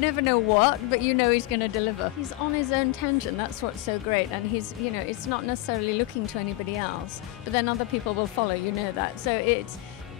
never know what, but you know he's going to deliver. He's on his own tangent. That's what's so great. And he's, you know, it's not necessarily looking to anybody else, but then other people will follow, you know that. So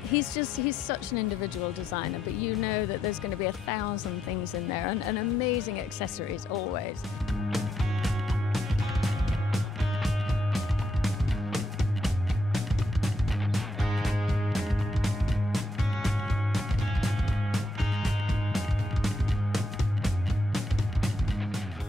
he's such an individual designer, but you know that there's going to be 1,000 things in there and amazing accessories always.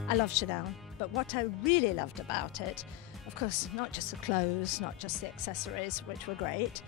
I love Chanel, but what I really loved about it, of course, not just the clothes, not just the accessories, which were great,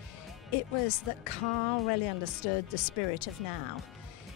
it was that Karl really understood the spirit of now.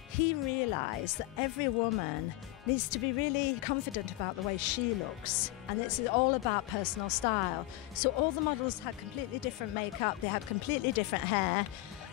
He realized that every woman needs to be really confident about the way she looks, and it's all about personal style. So all the models had completely different makeup, they had completely different hair.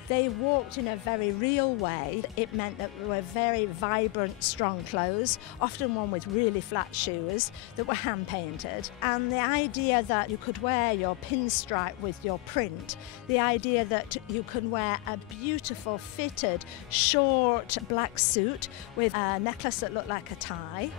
They walked in a very real way. It meant that they were very vibrant, strong clothes, often one with really flat shoes that were hand-painted. And the idea that you could wear your pinstripe with your print, the idea that you can wear a beautiful fitted, short black suit with a necklace that looked like a tie.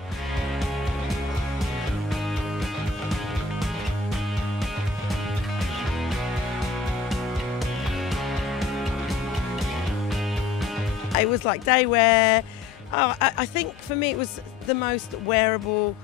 It was like day wear. I think for me it was the most wearable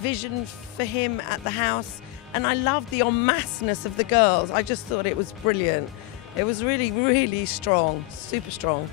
vision for him at the house, and I loved the en masse-ness of the girls. I just thought it was brilliant. It was really, really strong, super strong.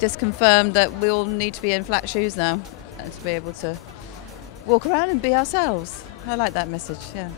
Just confirmed that we all need to be in flat shoes now and to be able to walk around and be ourselves. I like that message, yeah.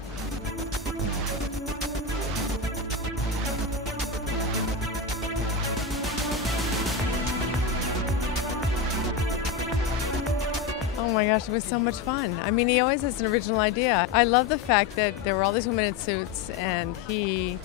Oh my gosh, it was so much fun. I mean, he always has an original idea. I love the fact that there were all these women in suits and he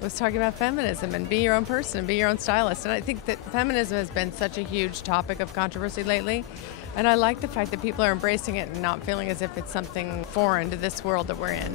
was talking about feminism and be your own person and be your own stylist. And I think that feminism has been such a huge topic of controversy lately. And I like the fact that people are embracing it and not feeling as if it's something foreign to this world that we're in.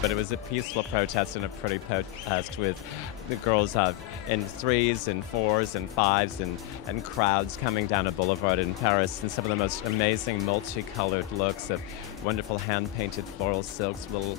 But it was a peaceful protest and a pretty protest with the girls in 3s and 4s and 5s and crowds coming down a boulevard in Paris, and some of the most amazing multicolored looks of wonderful hand-painted floral silks, little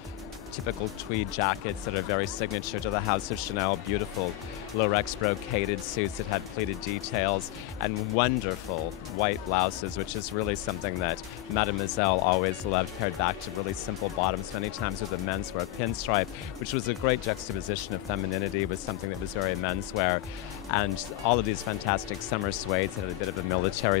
typical tweed jackets that are very signature to the House of Chanel, beautiful Lurex brocaded suits that had pleated details, and wonderful white blouses, which is really something that Mademoiselle always loved, paired back to really simple bottoms, many times with a menswear pinstripe, which was a great juxtaposition of femininity with something that was very menswear. And all of these fantastic summer suedes that had a bit of a military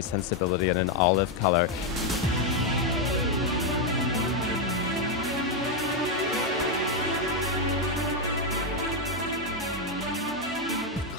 sensibility and an olive color.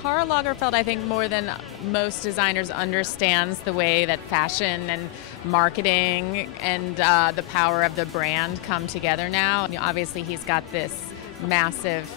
Karl Lagerfeld, I think, more than most designers, understands the way that fashion and marketing and the power of the brand come together now. You know, obviously, he's got this massive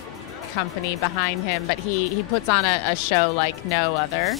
company behind him, but he puts on a show like no other.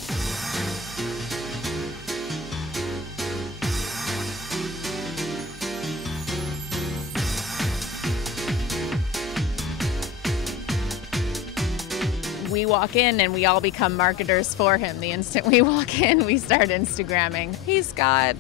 We walk in and we all become marketers for him. The instant we walk in, we start Instagramming. He's got,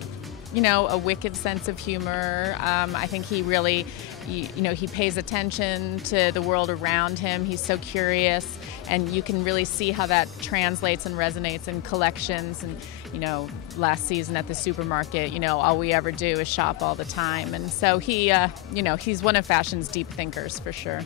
you know, a wicked sense of humor. I think he really, you know, he pays attention to the world around him. He's so curious, and you can really see how that translates and resonates in collections. And, you know, last season at the supermarket, you know, all we ever do is shop all the time. And so he, you know, he's one of fashion's deep thinkers for sure.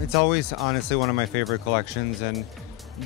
It's always honestly one of my favorite collections, and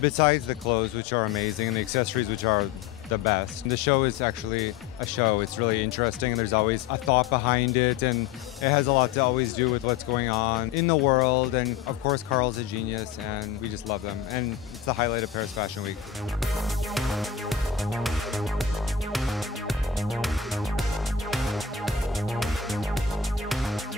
besides the clothes, which are amazing, and the accessories, which are the best. The show is actually a show. It's really interesting, and there's always a thought behind it, and it has a lot to always do with what's going on in the world. And of course, Karl's a genius, and we just love them. And it's the highlight of Paris Fashion Week.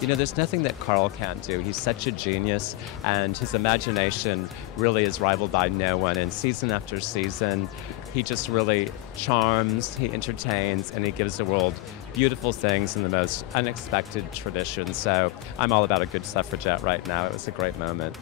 You know, there's nothing that Karl can't do. He's such a genius, and his imagination really is rivaled by no one. And season after season, he just really charms, he entertains, and he gives the world beautiful things in the most unexpected traditions. So I'm all about a good suffragette right now. It was a great moment.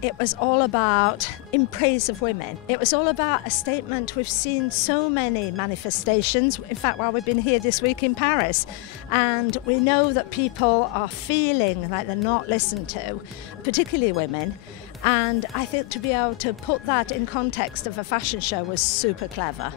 It was all about in praise of women. It was all about a statement. We've seen so many manifestations, in fact, while we've been here this week in Paris, and we know that people are feeling like they're not listened to, particularly women. And I think to be able to put that in context of a fashion show was super clever.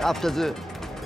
After the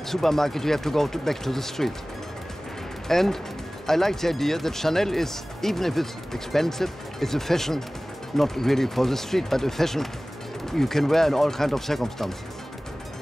supermarket, you have to go back to the street. And I like the idea that Chanel is, even if it's expensive, it's a fashion not really for the street, but a fashion you can wear in all kinds of circumstances.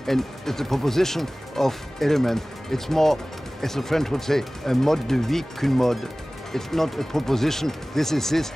And it's a proposition of element. It's more, as the French would say, a mode de vie qu'une mode. It's not a proposition, this is this.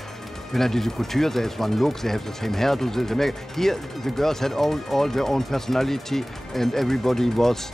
When I did the couture, there is one look, they have the same hairdo, the makeup. Here, the girls had all their own personality, and everybody was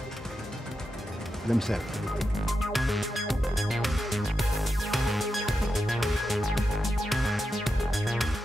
themselves.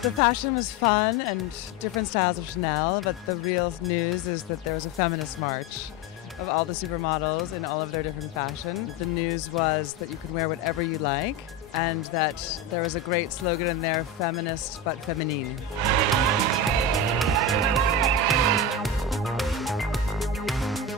The fashion was fun and different styles of Chanel, but the real news is that there was a feminist march of all the supermodels in all of their different fashion. The news was that you could wear whatever you like, and that there was a great slogan in there, feminist but feminine.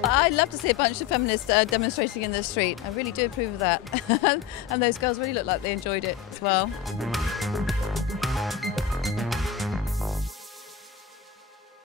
I'd love to see a bunch of feminists demonstrating in the street. I really do approve of that. And those girls really look like they enjoyed it as well.